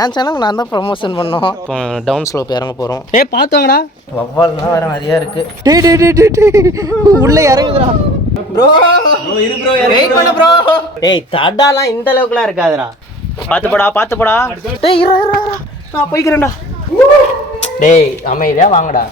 என் channel நான் தான் promotion பண்ணோம். இப்போ டவுன் ஸ்லோப் இறங்க போகிறோம். பார்த்துவாங்கடா, வவ்வால்லாம் வேறு நிறையா இருக்குது. உள்ளே இறங்குதுடா ப்ரோ. வெயிட் பண்ண ப்ரோ. தடாலாம் இந்த அளவுக்குலாம் இருக்காதுடா. பார்த்து போடா. இரு நான் போய்க்கிறேன்டா. அமைதியாக வாங்கடா.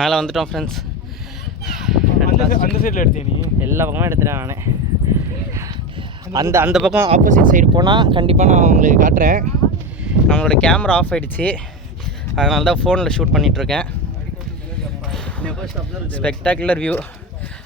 மேலே வந்துட்டோம் ஃப்ரெண்ட்ஸ். அந்த சைடில் எடுத்தேன் நீ? எல்லா பக்கமும் எடுத்துட்டேன் நான். அந்த பக்கம் ஆப்போசிட் சைடு போனால் கண்டிப்பாக நான் உங்களுக்கு காட்டுறேன். நம்மளோட கேமரா ஆஃப் ஆகிடுச்சு, அதனால தான் ஃபோனில் ஷூட் பண்ணிகிட்ருக்கேன். Spectacular view.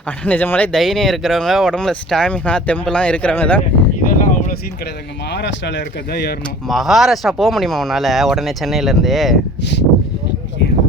ஆனால் நிஜமாலே தைரியம் இருக்கிறவங்க, உடம்புல ஸ்டாமினா தெம்பெல்லாம் இருக்கிறவங்க தான். இதெல்லாம் அவ்வளோ சீன் கிடையாதுங்க. மகாராஷ்டிராவில் இருக்கிறதா ஏறணும். மகாராஷ்டிரா போக முடியுமா உன்னால் உடனே சென்னையிலேருந்து?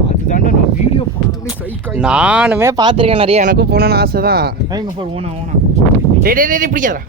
அதுதாண்டா நான் வீடியோ பார்த்தோன்னே நானுமே பார்த்துருக்கேன் நிறைய. எனக்கும் போகணுன்னு ஆசை தான். ஓனா பிடிக்காதா?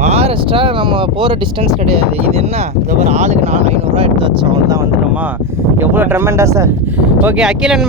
மகாராஷ்டிரா நம்ம போகிற டிஸ்டன்ஸ் கிடையாது. இது என்ன, இந்த ஒரு ஆளுக்கு 500 எடுத்து வச்சோம், அவள் தான் வந்துட்டோமா? எவ்வளோ ட்ரெமெண்டா சார். ஓகே, அகிலன்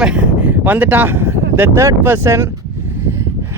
வந்துட்டான், த 3rd person.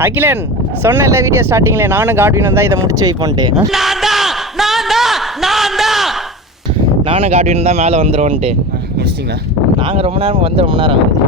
அகிலன் சொன்னேன்ல வீடியோ ஸ்டார்டிங்கில், நானும் காட்வின் தான் இதை முடிச்சு வைப்போன்ட்டு. நானும் காட்வின் தான் மேலே வந்துடுவோன்ட்டு முடிச்சிட்டிங்களா? நாங்கள் ரொம்ப நேரம் ஆகுது.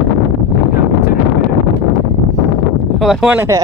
வருவானுங்க.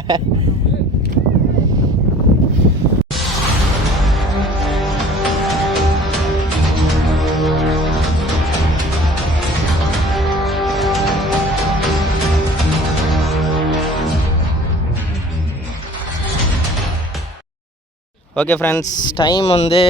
ஓகே ஃப்ரெண்ட்ஸ், டைம் வந்து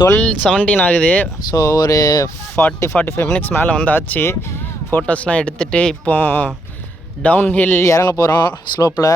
12:17 ஆகுது. ஸோ ஒரு 40-45 மினிட்ஸ் மேலே வந்தாச்சு. ஃபோட்டோஸ்லாம் எடுத்துகிட்டு இப்போ டவுன் ஹில் இறங்க போகிறோம் ஸ்லோப்பில்.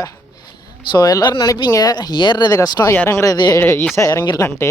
ஸோ எல்லோரும் நினைப்பீங்க ஏறுறது கஷ்டம், இறங்குறது ஈஸியாக இறங்கிடலான்ட்டு.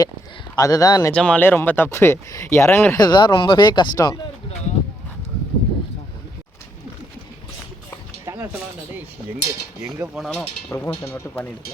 அதுதான் நிஜமாலே ரொம்ப தப்பு. இறங்குறது தான் ரொம்பவே கஷ்டம். எங்கே போனாலும் ப்ரமோஷன் மட்டும் பண்ணிட்டு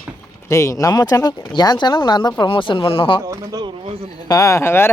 நம்ம சேனல், என் சேனல் நான் தான் ப்ரமோஷன் பண்ணோம். வேற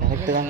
கரெக்டு தான்.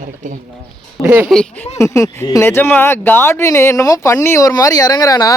நிஜமா காட்வின் என்னமோ பண்ணி ஒரு மாதிரி இறங்குறானா,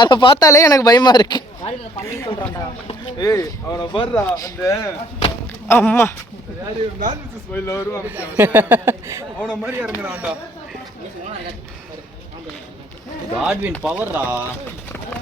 அதை பார்த்தாலே எனக்கு பயமா இருக்கு. அம்மா காட்வின் பவர்ரா,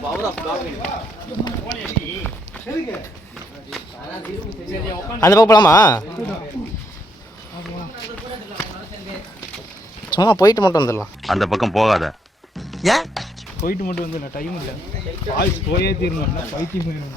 பவர் ஆஃப் காட்வின். அந்த பக்கம் போகலாமா? சும்மா போயிட்டு மட்டும் வந்துடலாம். அந்த பக்கம் போகாத. ஏன் போயிட்டு மட்டும் வந்துடலாம்? டைம் இல்லை, ஆல்ஸ் போயே தீரணும். பைத்தியம்.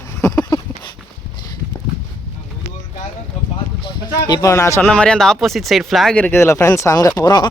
இப்போ நான் சொன்ன மாதிரி அந்த ஆப்போசிட் சைடு ஃப்ளாக் இருக்குதுல்ல ஃப்ரெண்ட்ஸ், அங்கே போகிறோம்.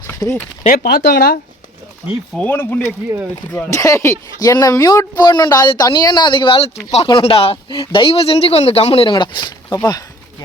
பார்த்துவாங்கடா. நீ ஃபோனு புண்டியை கீழே வச்சுட்டு வா. என்னை மியூட் போடணும்டா, அது தனியாக நான் அதுக்கு வேலை பார்க்கணும்டா. தயவு செஞ்சு கொஞ்சம் கம்முனிடுங்கடா. அப்பா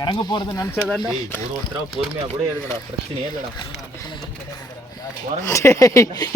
இறங்க போகிறத நினச்சாதான்டா. ஒருத்தராக பொறுமையாக கூட இருக்குடா, பிரச்சனையே இல்லைடா.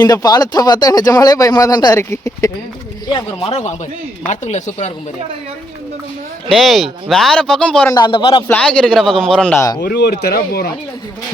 இந்த பாலத்தை பார்த்தா நிஜமாலே பயமாக தான்டா இருக்கு. மரத்துக்குள்ள சூப்பராக இருக்கும் பாரு. டேய் வேற பக்கம் போகிறேன்டா, அந்த பாரு ஃப்ளாக் இருக்கிற பக்கம் போகிறோம்டா. ஒருத்தராக போகிறோம்,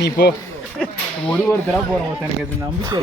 நீ போ. ஒருத்தராக போகிறோம். எனக்கு அது நம்பிக்கை.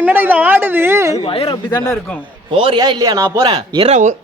என்னடா இது ஆடுது? வயர் அப்படி தாண்டா இருக்கும். போறியா இல்லையா? நான் போகிறேன்.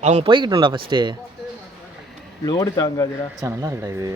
அவங்க போய்கிட்டோம்டா ஃபஸ்ட்டு. லோடு தாங்காதுடா. நல்லா இருக்குடா இது.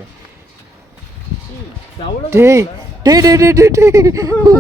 டேய்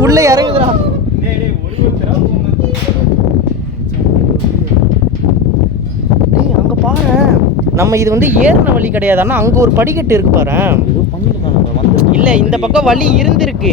உள்ளே இறங்குதுடா. டேய் அங்கே பாரு, நம்ம இது வந்து ஏறின வழி கிடையாது, ஆனால் அங்கே ஒரு படிக்கட்டு இருக்கு பாரு. இல்லை இந்த பக்கம் வழி இருந்திருக்கு.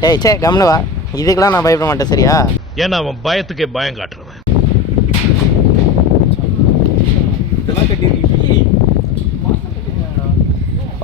டேய் சே கம்னு வா, இதுக்கெல்லாம் நான் பயப்பட மாட்டேன் சரியா? ஏன்னா அவன் பயத்துக்கே பயம் காட்டுறவன்.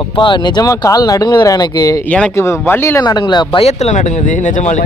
அப்பா நிஜமா கால் நடுங்குதுடா. எனக்கு வழியில நடுங்கல, பயத்துல நடுங்குது நிஜமாலே.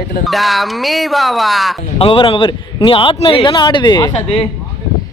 அங்க பாரு நீ ஆட்டினது தானே ஆடுது.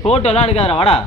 போட்டோலாம் எடுக்காதடா, வாடா.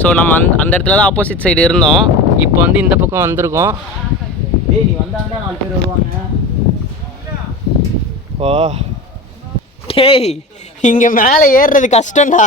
ஸோ நம்ம அந்த இடத்துல தான் ஆப்போசிட் சைடு இருந்தோம். இப்போ வந்து இந்த பக்கம் வந்திருக்கோம். நீ வந்தாங்கன்னா 4 பேர் வருவாங்க. ஓ டேய் இங்கே மேலே ஏறுறது கஷ்டம்டா.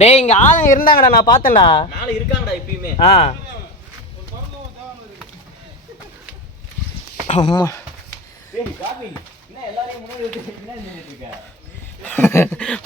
டேய் இங்கே ஆளுங்க இருந்தாங்கடா, நான் பார்த்தேன்டா. மேலே இருக்காங்கடா எப்பயுமே. ஆ அம்மா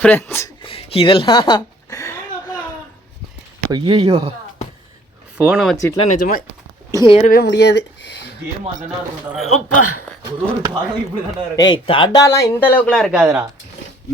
ஃப்ரெண்ட்ஸ் இதெல்லாம் ஐயோ ஃபோனை வச்சுட்டுலாம் நிஜமா ஏறவே முடியாது. ஏய் தடாலாம் இந்த அளவுக்குலாம் இருக்காதுடா.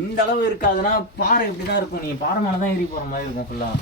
இந்த அளவு இருக்காதுன்னா பாறை இப்படிதான் இருக்கும். நீ பாறை மேலே தான் ஏறி போகிற மாதிரி இருக்கும் ஃபுல்லாக.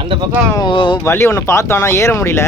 அந்த பக்கம் வழி ஒன்று பார்த்தோம், ஆனால் ஏற முடியல.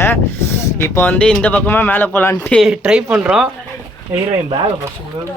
இப்போ வந்து இந்த பக்கமாக மேலே போகலான்ட்டு ட்ரை பண்ணுறோம். என் பேகை ஃபஸ்ட்டு முன்னாடி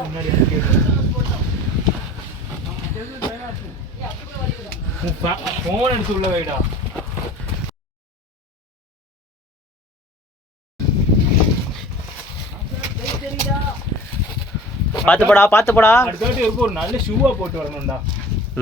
ஃபோன் எடுத்து உள்ள வைடா. பார்த்துப்படா பார்த்துப்படா. அடுத்த ஒரு நல்ல ஷூவாக போட்டு வரணும்டா.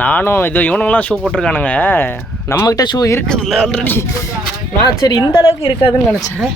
நானும் இது இவனுங்களாம் ஷூ போட்டிருக்கானுங்க, நம்மக்கிட்ட ஷூ இருக்குதுல்ல ஆல்ரெடி. நான் சரி இந்த அளவுக்கு இருக்காதுன்னு நினச்சேன்.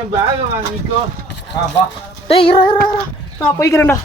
என் பேகை வாங்கிக்கோ. டேய் இரு நான் போய்க்கிறேன்டா.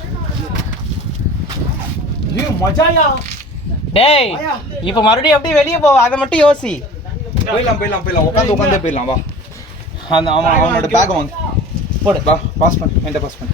மஜாயா. டேய் இப்போ மறுபடியும் எப்படி வெளியே போவ, அதை மட்டும் யோசி. போயிடலாம் உட்காந்தே போயிடலாம். வா அந்த அவனோட பேக்கை வாங்க போடு. வா பாஸ் பண்ணு பாஸ் பண்ணு.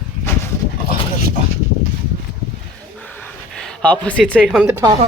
ஆப்போசிட் சைடு வந்துட்டான்.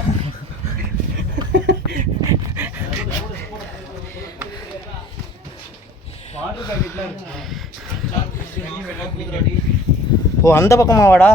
ஓ அந்த பக்கமா வாடா.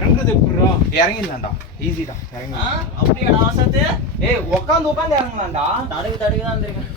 இறங்குறது எப்படிடா? இறங்கிடலாம்டா, ஈஸி தான். அப்படியாடா ஆசத்து? ஏய் உட்காந்து இறங்கலாம்டா. தடவி தான் இருந்திருக்கேன்.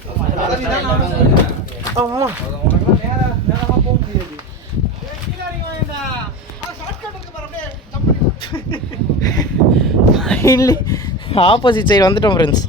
ஆமா நேரமா போக முடியாது. இல்லை ஆப்போசிட் சைடு வந்துட்டோம் ஃப்ரெண்ட்ஸ்.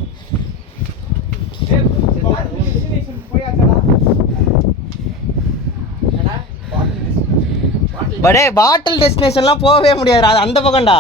படே பாட்டில் டெஸ்டினேஷன்லாம் போகவே முடியாது, அது அந்த பக்கம்டா.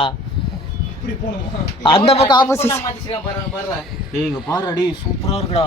அந்த பக்கம் ஆப்போசிட். இங்க பாருடி சூப்பரா இருக்குடா.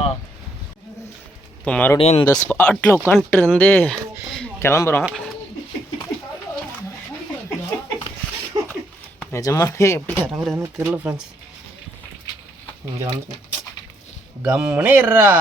இப்போ மறுபடியும் இந்த ஸ்பாட்டில் உட்காந்துட்டு இருந்து கிளம்புறோம். நிஜமாவே எப்படி இறங்குறதுன்னு தெரியல ஃப்ரெண்ட்ஸ். இங்கே வந்து கம்முனே இருறா.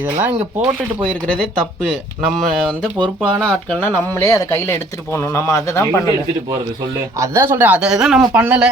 இதெல்லாம் இங்கே போட்டுட்டு போயிருக்கிறதே தப்பு. நம்ம வந்து பொறுப்பான ஆட்கள்னா நம்மளே அதை கையில் எடுத்துகிட்டு போகணும். நம்ம அதை தான் பண்ணல. எடுத்துட்டு போறது சொல்லு. அதுதான் சொல்கிறேன், அதை தான் நம்ம பண்ணலை.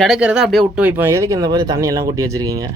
கிடைக்கிறத அப்படியே விட்டு வைப்போம். எதுக்கு இந்த மாதிரி தண்ணி எல்லாம் கொட்டி வச்சுருக்கீங்க?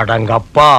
அடங்கப்பா,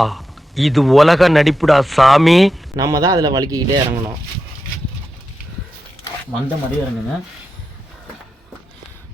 இது உலக நடிப்புடா சாமி. நம்ம தான் அதில் வலிக்கிக்கிட்டே இறங்கணும். மந்த மாதிரி இறங்குங்க.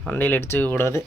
மண்டையில் அடிச்சுக்க கூடாது.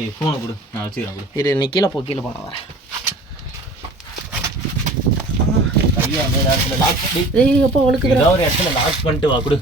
ஏய் ஃபோனை கொடு, நான் வச்சுக்கிறேன். கொடு. இரு நீ கீழே போன வரேன். கையை வந்து இடத்துல லாக் பண்ணி எப்போ வழுக்குது? ஏதாவது ஒரு இடத்துல லாக் பண்ணிட்டு வா. கொடு.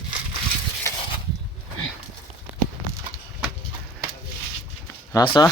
ராசா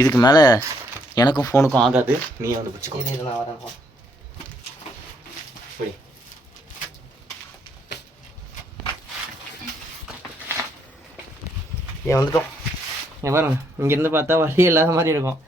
இதுக்கு மேலே எனக்கும் ஃபோனுக்கும் ஆகாது, நீ வந்து பிடிச்சிக்கோ. நான் வரேன். போய் ஏன் வந்துட்டோம். இங்கே பாருங்க, இங்கேருந்து பார்த்தா வழி இல்லாத மாதிரி இருக்கும்.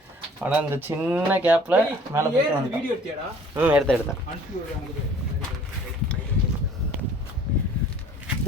ஆனால் இந்த சின்ன கேப்பில் மேலே போயிட்டு வந்துட்டோம். வீடியோ எடுத்தியாடா? எடுத்தேன்.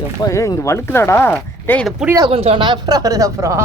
எப்பா இங்கே வழுக்குதாடா. டேய் இதை புடிடா கொஞ்சம், நான் அப்புறம் வருது. அப்புறம்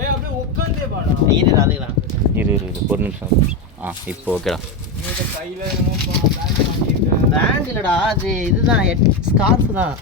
ஏய் அப்படியே உட்காந்தே பாடா. இது அதுதான். இரு ஒரு நிமிஷம். இப்போ ஓகேடா. கையில் என்னமோ பேண்ட் இல்லைடா, அது இதுதான் ஸ்கார்ஃப் தான்.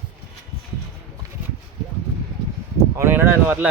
அவனுக்கு என்னடா இன்னும் வரல?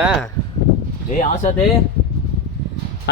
டேய் ஆசாதே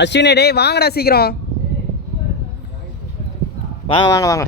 அஸ்வினே டேய் வாங்கடா சீக்கிரம் வாங்க.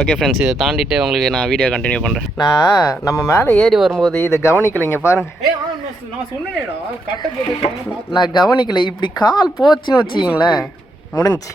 ஓகே ஃப்ரெண்ட்ஸ், இதை தாண்டிட்டு உங்களுக்கு நான் வீடியோ கண்டினியூ பண்ணுறேன். நம்ம மேலே ஏறி வரும்போது இதை கவனிக்கலைங்க பாருங்க. நான் சொன்னேடா கட்டை போட்டு. நான் கவனிக்கலை. இப்படி கால் போச்சுன்னு வச்சிங்களேன், முடிஞ்சு.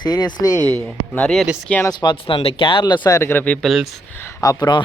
சீரியஸ்லி நிறைய ரிஸ்கியான ஸ்பாட்ஸ் தான். இந்த கேர்லெஸ்ஸாக இருக்கிற பீப்புள்ஸ், அப்புறம்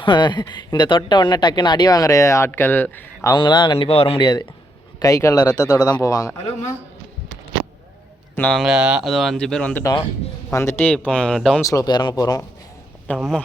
இந்த தொட்ட உடனே டக்குன்னு அடி வாங்குற ஆட்கள், அவங்களாம் கண்டிப்பாக வர முடியாது. கை காலில் ரத்தத்தோடு தான் போவாங்க. ஹலோம்மா, நாங்கள் அதோ 5 பேர் வந்துட்டு இப்போ டவுன் ஸ்லோப் இறங்க போகிறோம். அம்மா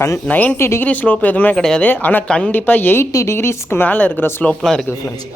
90 டிகிரி ஸ்லோப் எதுவுமே கிடையாது. ஆனால் கண்டிப்பாக 80 டிகிரிஸ்க்கு மேலே இருக்கிற ஸ்லோப்லாம் இருக்குது ஃப்ரெண்ட்ஸ்.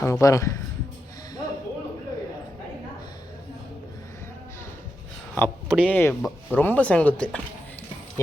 அங்கே பாருங்கள், அப்படியே ரொம்ப செங்குத்து.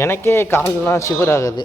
எனக்கே கால்லாம் ஷிவர் ஆகுது,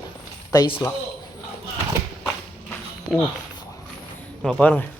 தைஸ்லாம். இங்கே பாருங்கள்,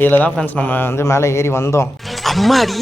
இதில் தான் ஃப்ரெண்ட்ஸ் நம்ம வந்து மேலே ஏறி வந்தோம். அம்மாடி,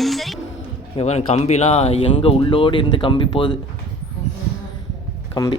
இங்கே பாருங்கள், கம்பிலாம் எங்கே உள்ளோடு இருந்து கம்பி போகுது. கம்பி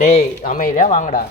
டேய் அமைதியாக வாங்கடா.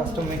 கஷ்டமே,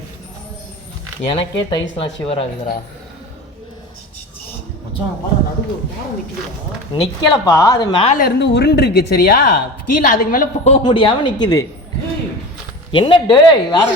எனக்கே தைஸ்லாம் ஷிவர் ஆகுதுடா. நிக்கலப்பா, அது மேல இருந்து உருண்டுருக்கு சரியா, கீழே அதுக்கு மேல போக முடியாம நிக்குது. என்ன டேய் வேற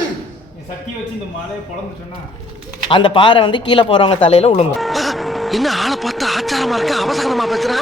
சக்தி வச்சு இந்த மலையை பொழந்து சொன்னா அந்த பாறை வந்து கீழே போறவங்க தலையில விழுந்தும். என்ன ஆளை பார்த்தா ஆச்சாரமா இருக்க, அவசரமா பேசுறா.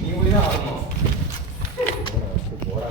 நீ முடிதான் ஆகணும்.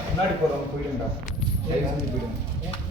முன்னாடி போறவங்க போயிடுங்கடா, போயிடுங்க.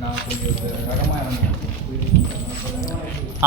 நான் கொஞ்சம் ரகமா இறங்குறேன்.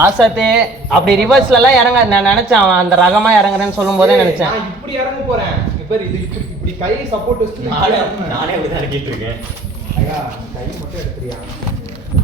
ஆசாத்தே அப்படி ரிவர்ஸ்லாம் இறங்க நான் நினைச்சேன். அவன் அந்த ரகமா இறங்குறேன்னு சொல்லும் போதே நினைச்சேன். நான் இப்படி இறங்க போறேன். இப்ப இது இப்படி கை சப்போர்ட் வச்சு நானே அப்படிதான் இறக்கிட்டு இருக்கேன். ஐயா கை மட்டும் எடுத்துறியா?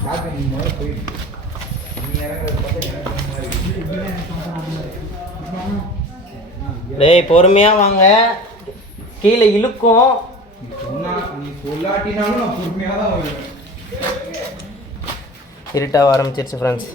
காக்கு நீ முதல்ல போயிடு. நீ இறங்குறது பார்த்தா டேய் பொறுமையா வாங்க, கீழே இழுக்கும். நீ சொல்லாட்டினாலும் நான் பொறுமையா தான் வருவேன். இருட்டாக ஆரம்பிச்சிருச்சு ஃப்ரெண்ட்ஸ்.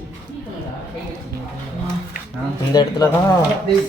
இந்த இடத்துல தான்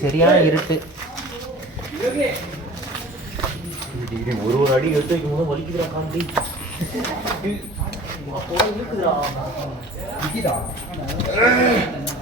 சரியான இருட்டு. ஒரு அடி எடுத்து வைக்கும் போது வலிக்குதுடா காண்டி.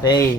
டேய்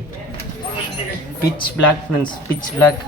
pitch black friends, pitch black.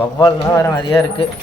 வவ்வால்லாம் வேறு நிறையா இருக்குது.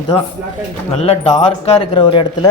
இதான் நல்ல டார்க்காக இருக்கிற ஒரு இடத்துல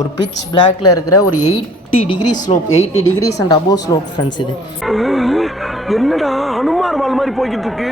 ஒரு பிட்ச் பிளாக்ல இருக்கிற ஒரு 80 degree slope, 80 decrease and above slope friends. இது என்னடா அனுமார் வால் மாதிரி போய்கிட்டு இருக்கு.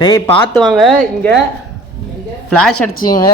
டேய் பார்த்து வாங்க, இங்கே ஃப்ளாஷ் அடிச்சிங்க.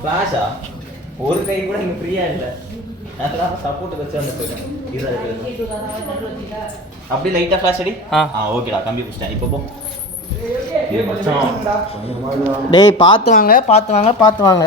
ஃப்ளாஷா? ஒரு கை கூட இங்கே ஃப்ரீயாக இல்லை. அதெல்லாம் சப்போர்ட் வச்சு அந்த அப்படியே லைட்டாக ஃப்ளாஷ் அடி. ஓகேடா, கம்பி பிடிச்சிட்டேன். இப்போ போ. டேய் பார்த்து வாங்க, பார்த்து வாங்க, பார்த்து வாங்க.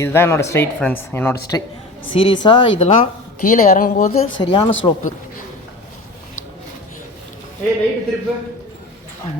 இதுதான் என்னோடய ஸ்ட்ரெயிட் ஃப்ரெண்ட்ஸ். என்னோடய ஸ்ட்ரெயிட் சீரியஸாக இதெல்லாம் கீழே இறங்கும்போது சரியான ஸ்லோப்பு.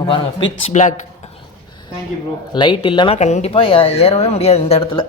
பாருங்கள், pitch black. Thank you bro. Light இல்லைன்னா கண்டிப்பாக ஏறவே முடியாது இந்த இடத்துல.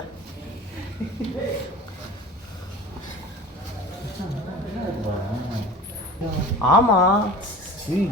ஆமாம்,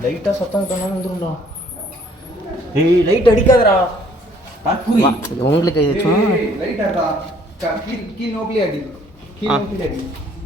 லைட்டாக சத்தம் பண்ணாமல் வந்துடும்டா. ஏய் லைட் அடிக்காதடா. உங்களுக்கு இது சும்மா லைட் ஆடா. கீழ் நோக்கிலே அடி.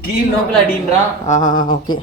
கீழ் நோக்கில் அடின்றான். ஓகே.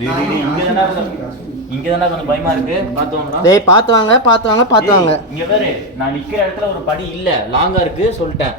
இங்கே தானே கொஞ்சம் பயமா இருக்கு. பார்த்துவாங்களா? டேய் பார்த்து வாங்க, பார்த்து வாங்க, பார்த்து வாங்க. இங்கே பாரு, நான் நிற்கிற இடத்துல ஒரு படி இல்லை, லாங்காக இருக்கு சொல்லிட்டேன்.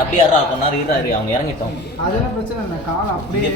அப்படியே யாரா கொஞ்ச நேரம் இருறாரு, அவங்க இறங்கிட்டோம். அதெல்லாம் பிரச்சனை இல்லை, கால் அப்படியே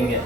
இங்கே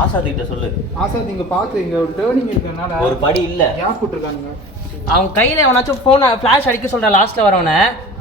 ஆசாதிக்கிட்ட சொல்லு. ஆசாத் இங்க பார்த்து, இங்க ஒரு டேர்னிங் இருக்கனால ஒரு படி இல்ல, கேப் விட்டுருக்காங்க. அவன் கையில எவனாச்சும் போன் ஃபிளாஷ் அடிக்க சொல்ற லாஸ்ட்ல வரவன.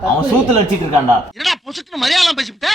அவன் சூத்துல அடிச்சிட்டு இருக்கான்டா. என்னடா பொசுக்கு மரியாதை பேசிவிட்ட.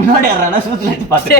முன்னாடி யாரானா சூத்துல அடிச்சு பாத்து.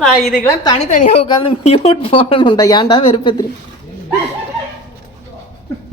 நான் இதுக்கெல்லாம் தனித்தனியா உட்காந்து மியூட் போடணும்டா. ஏன்டா வெறுப்பேத்துறீ?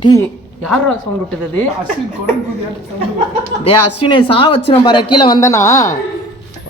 டேய் யாரா சவுண்ட் விட்டது? அஸ்வின் கொடன் குதியாட்ட சவுண்ட். டேய் அஸ்வினை சா வச்சிரும் பாரு, கீழ வந்தனா.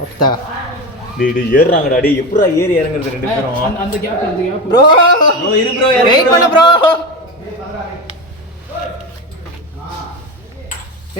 ஒத்தா டேய் ஏறுறாங்கடா. டேய் எப்பறா ஏறி இறங்குறது ரெண்டு பேரும்? அந்த கேப் ப்ரோ இரு ப்ரோ, வெயிட் பண்ணு ப்ரோ.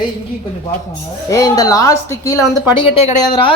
ஏய் இங்க கொஞ்சம் பாத்துவாங்க. ஏய் இந்த லாஸ்ட் கீழ வந்து படிக்கட்டே கிடையாதுடா.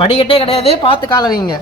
படிக்கட்டே கிடையாது, பார்த்து கால வைங்க.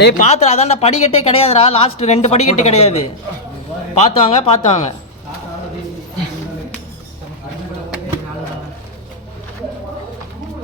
டேய் பாத்துடா, அதான்டா படிக்கட்டே கிடையாதுடா. லாஸ்ட் 2 படிக்கட்டு கிடையாது. பார்த்து வாங்க, பார்த்து வாங்க.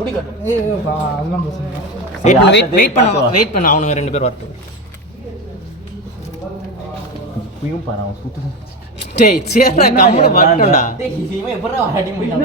அதெல்லாம் பிரச்சனை. வெயிட் பண்ணு அவனுங்க 2 பேர் வரட்டும். இப்பயும் பாரு அவன் சுத்து. டேய் சேர்றா கம்முனு பட்டோம்டா. இவன் எப்பறா அடி போயிட்டான்.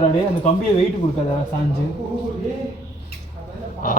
அப்படியே அந்த கம்பியை வெயிட் கொடுக்காதா சாஞ்சு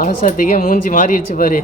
ஆசாத்திக்கே மூஞ்சி மாறிடுச்சு பாரு.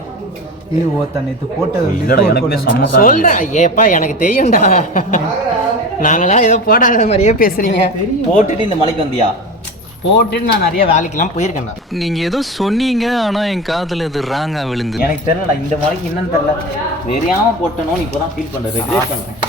இது ஓத்த நேற்று போட்டது இல்லடா எனக்குமே செம்ம சொல்றேன் ஏப்பா எனக்கு தெரியும்டா. நாங்களாம் ஏதோ போடாத மாதிரியே பேசுறீங்க. போட்டுட்டு இந்த மலைக்கு வந்தியா? போட்டுட்டு நான் நிறைய வேலைக்கெல்லாம் போயிருக்கேன்டா. நீங்க ஏதோ சொன்னீங்க ஆனா என் காதுல இது ராங்கா விழுந்து. எனக்கு தெரியலடா இந்த மலைக்கு என்னன்னு தெரியல. தெரியாம போட்டனோன்னு இப்போதான் ஃபீல் பண்றேன். ரெக்ரெட் பண்றேன்.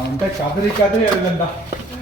அவன்கிட்ட கதறி எழுதண்டா.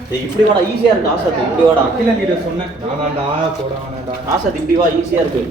டேய் இப்படி வாடா ஈஸியா இருக்கு ஆசாத். இப்படி வாடா. இல்ல நீ சொன்னேன் நான்டா போட வேணாம்டா. ஆசாத் இப்படி வா ஈஸியா இருக்கு.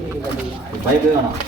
பயப்படவே வேணாம்.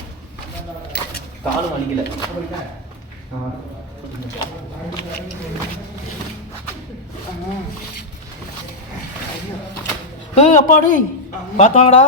காலு வலிக்கல. அப்பாடி பார்த்தாங்கடா.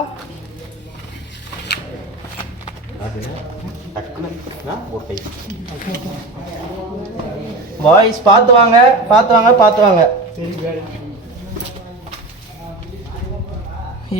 பாய்ஸ் பார்த்து வாங்க பார்த்து வாங்க பார்த்து வாங்க.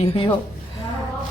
ஐயோ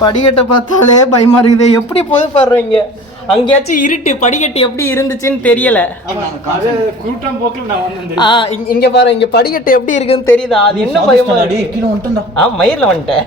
படிக்கட்டை பார்த்தாலே பயமா இருக்குது. எப்படி போது பாடுறீங்க? அங்கேயாச்சும் இருட்டு படிக்கட்டு எப்படி இருந்துச்சுன்னு தெரியல. கூட்டம் போக்கில் நான் வந்தேன். இங்க பாரு இங்க படிக்கட்டு எப்படி இருக்குன்னு தெரியுதா? அது என்ன பயமா? கீழே வந்துட்டா. மயிரில் வந்துட்டேன்.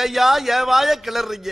ஏயா ஏன் வாய கிளறீங்க?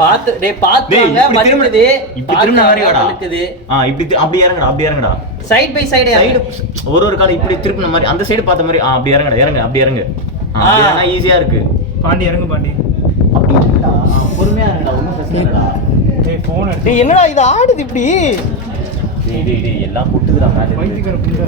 பாத்து டேய் பாத்துங்க மடிக்குது. இப்படி திரும்ப மாதிரி வாடா. இப்படி அப்படி இறங்கடா அப்படி இறங்கடா. சைடு பை சைடு ஒரு கால இப்படி திருப்பின மாதிரி அந்த சைடு பார்த்த மாதிரி அப்படி இறங்கடா இறங்க அப்படி இறங்கு. அப்படினா ஈஸியா இருக்கு. பாண்டி இறங்கு பாண்டி. அப்படி இறங்கடா. பொறுமையா இறங்கடா. ஒண்ணும் பிரச்சனை இல்லடா. டேய் போன் எடுத்து. டேய் என்னடா இது ஆடுது இப்படி? டேய் எல்லாம் கொட்டுதுடா மேல. வைத்திகர புள்ள.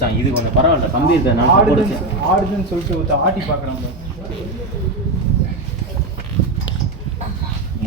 சார் இது கொஞ்சம் பரவாயில்லை. கம்பி இருக்கு நான் போடுறேன். ஆடுதுன்னு சொல்லிட்டு ஒரு ஆட்டி பார்க்கறாங்க.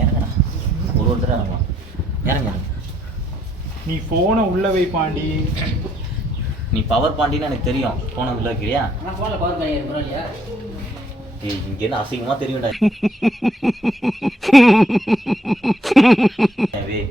இறங்கடா. ஒருத்தரா இறங்கலாம். இறங்க. நீ போனை உள்ள வை பாண்டி. நீ பவர் பாண்டின்னு எனக்கு தெரியும். போன உள்ள வைக்கிறியா? நான் போன்ல பவர் பண்ணி இருக்கறேன்யா. ஏய் இங்க என்ன அசிங்கமா தெரியும்டா. ஏய்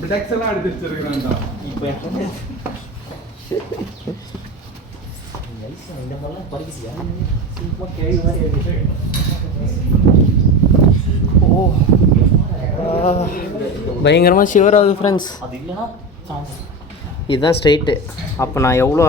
பிடெக்ஸ் எல்லாம் எடுத்து வச்சிருக்கேன்டா. இப்போ இந்த மாதிரிலாம் படிக்கிறியா? சும்மா கேள்வி மாதிரி இருக்கு. ஓ பயங்கரமாக ஷிவர் ஆகுது ஃப்ரெண்ட்ஸ். அது இல்லைன்னா இதுதான் ஸ்ட்ரைட்டு. அப்போ நான் எவ்வளோ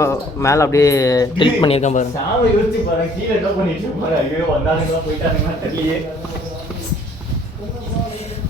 மேலே அப்படியே டில்ட் பண்ணியிருக்கேன் பாருங்க. சாமி யோசிச்சு பாருங்க. கீழே என்ன பண்ணிட்டு பாருங்க. ஐயோ வந்தானுங்களா போயிட்டானுங்களா தெரியலையே.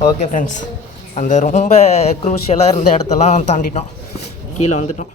ஓகே ஃப்ரெண்ட்ஸ் அந்த ரொம்ப க்ரூஷியலாக இருந்த இடத்தெல்லாம் தாண்டிட்டோம். கீழே வந்துட்டோம்.